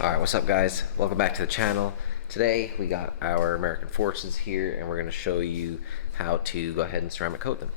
Alright, what's up guys? Welcome back to the channel. Today we got our American Forces here and we're going to show you how to go ahead and ceramic coat them.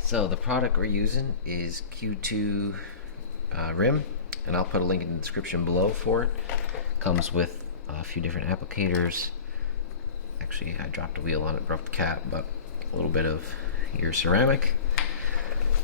So the product we're using is Q2 rim, and I'll put a link in the description below for it. Comes with a few different applicators. Actually, I dropped a wheel on it, broke the cap, but a little bit of your ceramic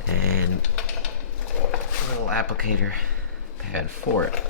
and a little applicator pad for it.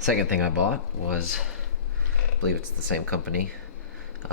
Second thing I bought was, I believe it's the same company.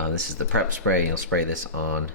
This is the prep spray. You'll spray this on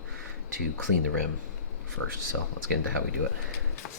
to clean the rim first. So let's get into how we do it.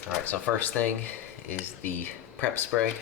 All right, so first thing is the prep spray,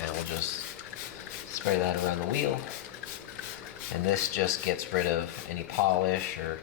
and we'll just spray that around the wheel. And this just gets rid of any polish or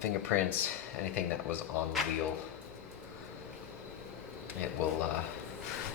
fingerprints, anything that was on the wheel. It will,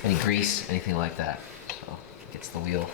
any grease, anything like that. So gets the wheel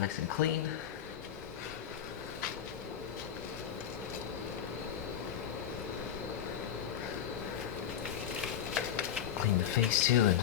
nice and clean. Clean the face too. And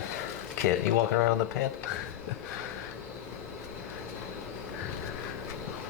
Kit, you walking around on the pad?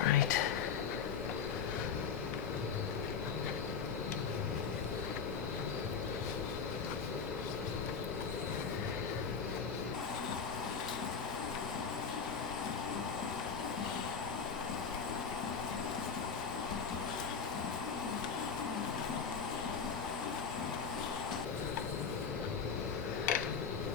All right.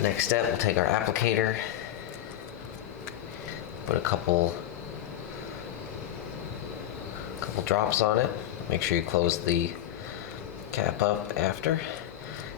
Next step, we'll take our applicator, put a couple drops on it. Make sure you close the cap up after.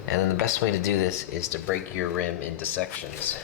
And then the best way to do this is to break your rim into sections.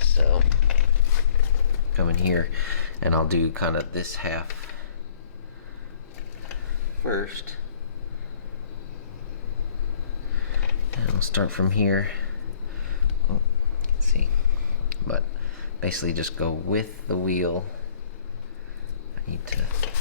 So come in here and I'll do kind of this half first. And we'll start from here. See, but basically just go with the wheel. I need to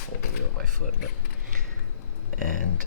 hold the wheel with my foot, but and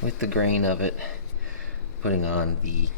with the grain of it, putting on the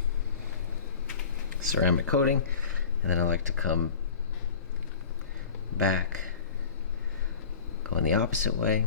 ceramic coating, and then I like to come back, going the opposite way.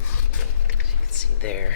As you can see there.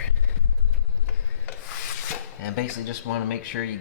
And basically just want to make sure you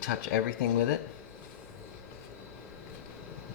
touch everything with it.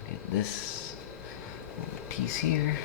Get this piece here.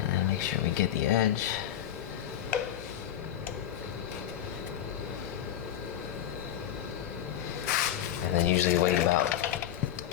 And then make sure we get the edge. And then usually wait about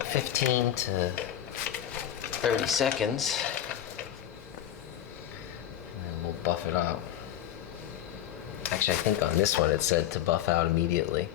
15 to 30 seconds. Buff it out. Actually, I think on this one it said to buff out immediately.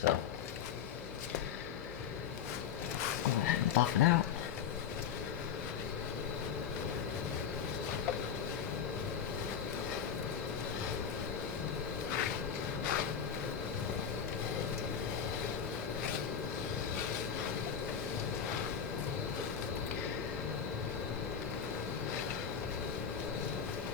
So, go ahead and buff it out.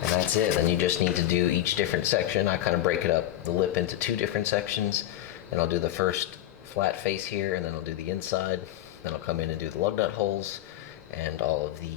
And that's it. Then you just need to do each different section. I kind of break it up, the lip, into two different sections. And I'll do the first flat face here, and then I'll do the inside. Then I'll come in and do the lug nut holes and all of the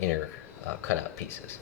inner cutout pieces.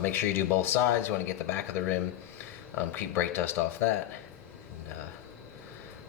Make sure you do both sides. You want to get the back of the rim, keep brake dust off that. And,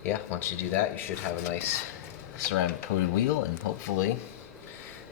yeah, once you do that, you should have a nice ceramic coated wheel, and hopefully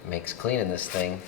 it makes cleaning this thing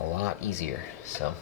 a lot easier. So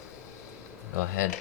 go ahead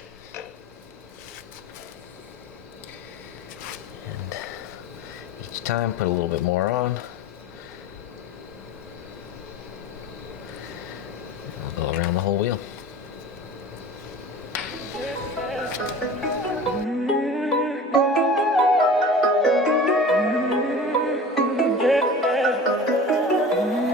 and each time put a little bit more on. And I'll go around the whole wheel.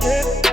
Yeah.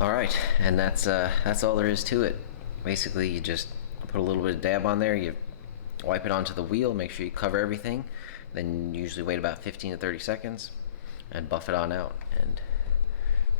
All right, and that's all there is to it. Basically, you just put a little bit of dab on there, you wipe it onto the wheel, make sure you cover everything, then usually wait about 15 to 30 seconds and buff it on out and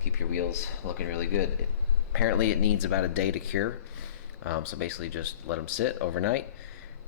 keep your wheels looking really good. Apparently it needs about a day to cure, so basically just let them sit overnight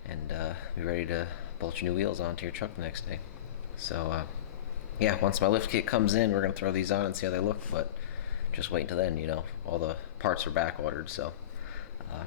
and be ready to bolt your new wheels onto your truck the next day. So yeah, once my lift kit comes in, we're gonna throw these on and see how they look, but just wait until then, you know, all the parts are back ordered. So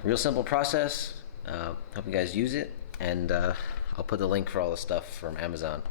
real simple process. Hope you guys use it, and I'll put the link for all the stuff from Amazon.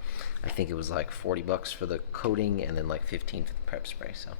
I think it was like 40 bucks for the coating and then like 15 for the prep spray, so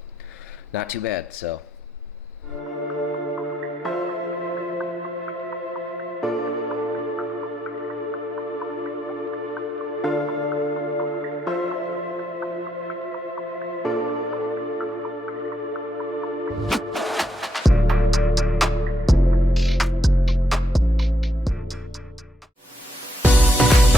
not too bad. So